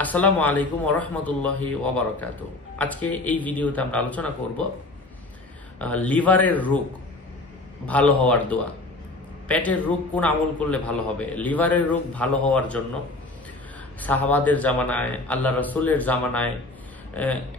আসসালামু আলাইকুম ওয়া রাহমাতুল্লাহি ওয়া বারাকাতুহু। আজকে এই ভিডিওতে আমরা আলোচনা করব লিভারের রোগ ভালো হওয়ার দোয়া। পেটের রোগ কোন আমল করলে ভালো হবে? লিভারের রোগ ভালো হওয়ার জন্য সাহাবাদের জামানায়, আল্লাহ রাসূলের জামানায়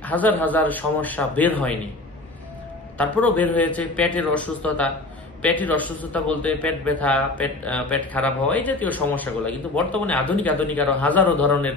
হাজার হাজার সমস্যা বের হয়নি, তারপরেও বের হয়েছে পেটের অসুস্থতা। পেটের অসুস্থতা বলতে পেট ব্যথা, পেট খারাপ হওয়া, এই জাতীয় সমস্যাগুলো। কিন্তু বর্তমানে আধুনিক আরো হাজারো ধরনের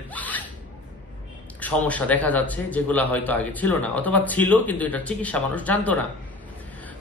সমস্যা দেখা যাচ্ছে, যেগুলো হয়তো আগে ছিল না, অথবা ছিল কিন্তু এটার চিকিৎসা মানুষ জানতো না।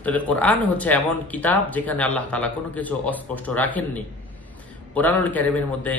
তবে কোরআন হচ্ছে এমন কিতাব যেখানে আল্লাহ তাআলা কোনো কিছু অস্পষ্ট রাখেননি। কোরআনুল কারীমের মধ্যে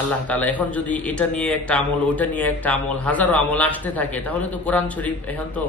আল্লাহ তাআলা এখন যদি এটা নিয়ে একটা আমল, ওটা নিয়ে একটা আমল, হাজারো আমল আসতে থাকে, তাহলে তো কোরআন শরীফ এখন তো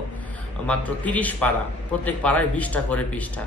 মাত্র 30 পারা, প্রত্যেক পাড়ায় 20টা করে পৃষ্ঠা।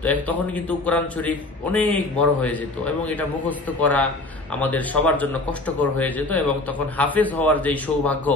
তো তখন কিন্তু কোরআন শরীফ অনেক বড় হয়ে যেত এবং এটা মুখস্থ করা আমাদের সবার জন্য কষ্টকর হয়ে যেত, এবং তখন হাফেজ হওয়ার যেই সৌভাগ্য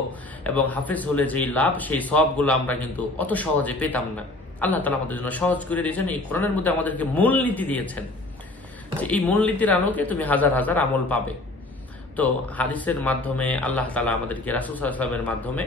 এবং হাফেজ হলে যেই লাভ, সেই সবগুলো আমরা কিন্তু অত সহজে পেতাম না। আল্লাহ তাআলা আমাদের জন্য সহজ করে দিয়েছেন। এই কোরআনের মধ্যে আমাদেরকে মূলনীতি দিয়েছেন যে এই মূলনীতির আলোকে তুমি হাজার হাজার আমল পাবে। তো হাদিসের মাধ্যমে আল্লাহ তাআলা আমাদেরকে, রাসূল সাল্লাল্লাহু আলাইহি ওয়াসাল্লামের মাধ্যমে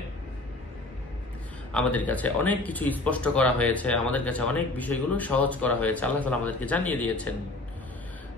আমাদের কাছে অনেক কিছু স্পষ্ট করা হয়েছে, আমাদের কাছে অনেক বিষয়গুলো সহজ করা হয়েছে। আল্লাহ তাআলা আমাদেরকে জানিয়ে দিয়েছেন,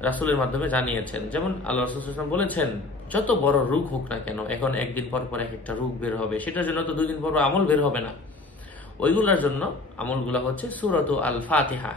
রাসূলের মাধ্যমে জানিয়েছেন। যেমন আল্লাহ রাসূল সাল্লাল্লাহু আলাইহি ওয়াসাল্লাম বলেছেন, যত বড় রোগ হোক না কেন, এখন একদিন পর পর এক একটা রোগ বের হবে, সেটার জন্য তো 2 দিন পর আমল বের হবে না। ওইগুলোর জন্য আমলগুলো হচ্ছে সূরাতুল ফাতিহা।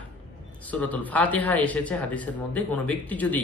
সূরাতুল ফাতিহা এসেছে হাদিসের মধ্যে, কোনো ব্যক্তি যদি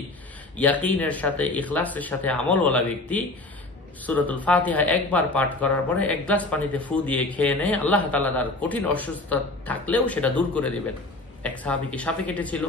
ইয়াকিনের সাথে, ইখলাসের সাথে আমলওয়ালা ব্যক্তি সূরাতুল ফাতিহা একবার পাঠ করার পরে 1 গ্লাস পানিতে ফু দিয়ে খেয়ে নেয়, আল্লাহ তাআলা তার কঠিন অসুস্থতা থাকলেও সেটা দূর করে দিবেন। এক সাহাবীকে সাপে কেটেছিল,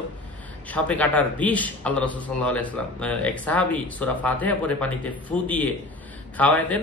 সাপে কাটার বিষ আল্লাহ রাসূল সাল্লাল্লাহু আলাইহি ওয়াসাল্লাম এক সাহাবী সূরা ফাতিহা পরে পানিতে ফু দিয়ে খাওয়ায় দেন,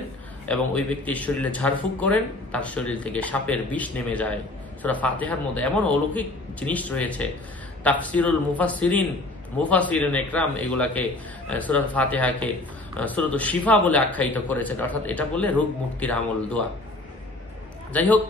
এবং ওই ব্যক্তির শরীরে ঝাড়ফুঁক করেন, তার শরীর থেকে সাপের বিষ নেমে যায়। সূরা ফাতিহার মধ্যে এমন অলৌকিক জিনিস রয়েছে। তাফসিরুল মুফাসসিরিন ইকরাম এগুলাকে, সূরা ফাতিহাকে সূরাতুশ শিফা বলে আখ্যায়িত করেছেন, অর্থাৎ এটা বলে রোগ মুক্তির আমল দোয়া। যাই হোক,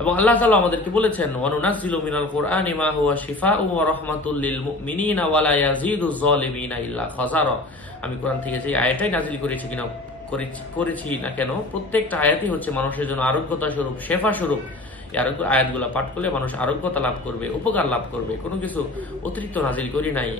এবং আল্লাহ তাআলা আমাদেরকে বলেছেন, ওয়া নুনাজ্জিলু মিনাল কুরআনি মা হুয়া শিফাউন ওয়া রাহমাতুল লিল মুমিনিনা ওয়া লা ইয়াজিদুজ জালিমিনা ইল্লা খাসারা। আমি কোরআন থেকে যে আয়াতটাই নাজিল করেছি না কেন, প্রত্যেকটা আয়াতই হচ্ছে মানুষের জন্য আরোগ্যতা স্বরূপ, শেফা স্বরূপ। এই আয়াতগুলা পাঠ করলে মানুষ আরোগ্যতা লাভ করবে, উপকার লাভ করবে। কোনো কিছু অতিরিক্ত নাজিল করি নাই।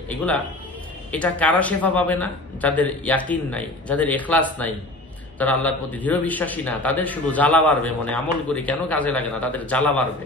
এটা কারা শেফা পাবে না? যাদের ইয়াকিন নাই, যাদের ইখলাস নাই, যারা আল্লাহর প্রতি দৃঢ় বিশ্বাসী না, তাদের শুধু জ্বালা বাড়বে, মনে আমল করি কেন কাজে লাগে না, তাদের জ্বালা বাড়বে।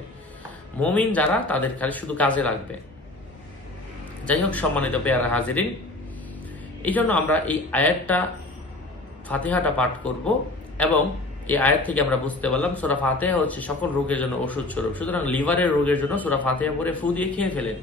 মুমিন যারা, তাদের খালি শুধু কাজে লাগবে। যাই হোক, সম্মানিত পেয়ারা হাজিরিন, এই জন্য আমরা এই আয়াতটা, ফাতিহাটা পাঠ করব, এবং এই আয়াত থেকে আমরা বুঝতে পারলাম সূরা ফাতিহা হচ্ছে সকল রোগের জন্য ওষুধ স্বরূপ। সুতরাং লিভারের রোগের জন্য সূরা ফাতিহা পড়ে ফু দিয়ে খেয়ে ফেলেন,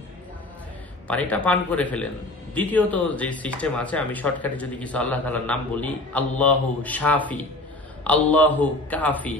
পানিটা পান করে ফেলেন। দ্বিতীয়ত যে সিস্টেম আছে, আমি শর্টকাটে যদি কিছু আল্লাহ তাআলার নাম বলি, আল্লাহু শাফি, আল্লাহু কাফি,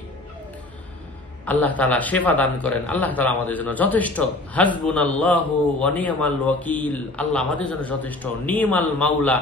আল্লাহ তাআলা শেফা দান করেন, আল্লাহ তাআলা আমাদের জন্য যথেষ্ট, হাসবুনাল্লাহু ওয়া নি'মাল ওয়াকিল, আল্লাহ আমাদের জন্য যথেষ্ট, নি'মাল মাওলা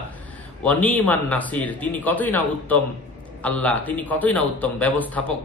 ওয়া নি'মান নাসির, তিনি কতই না উত্তম আল্লাহ, তিনি কতই না উত্তম ব্যবস্থাপক।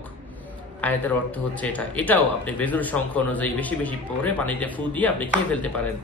আয়াতের অর্থ হচ্ছে এটাও আপনি বেজুর সংখ্যা অনুযায়ী বেশি বেশি পরে পানিতে ফু দিয়ে আপনি খেয়ে ফেলতে পারেন।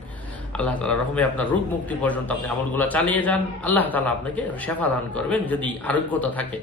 আল্লাহ তাআলার রহমে আপনার রোগ মুক্তি পর্যন্ত আপনি আমলগুলো চালিয়ে যান, আল্লাহ তাআলা আপনাকে শেফা দান করবেন। যদি আরোগ্যতা থাকে,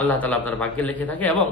আল্লাহ তাআলা আপনার ভাগ্যে লিখে থাকে, এবং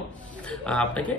আপনাকে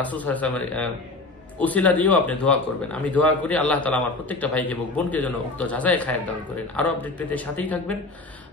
রাসূল সাল্লাল্লাহু আলাইহি ওয়াসাল্লামের উসিলা দিয়েও আপনি দোয়া করবেন। আমি দোয়া করি আল্লাহ তাআলা আমার প্রত্যেকটা ভাইকে এবং বোনকে যেন উক্ত যাচাই খায়ের দান করেন। আরো আপডেট পেতে সাথেই থাকবেন।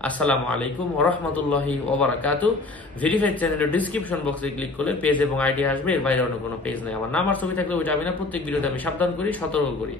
আসসালামু আলাইকুম ওয়া রাহমাতুল্লাহি ওয়া বারাকাতুহু। ভেরিফাইড চ্যানেলের ডেসক্রিপশন বক্সে ক্লিক করলে পেজ এবং আইডি আসবে, এর বাইরে অন্য কোনো পেজ নেই। আমার নাম আর ছবি থাকলে ওইটা আমি না, প্রত্যেক ভিডিওতে আমি সাবধান করি, সতর্ক করি।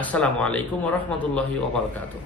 আসসালামু আলাইকুম ওয়া রাহমাতুল্লাহি ওয়া বারাকাতুহু।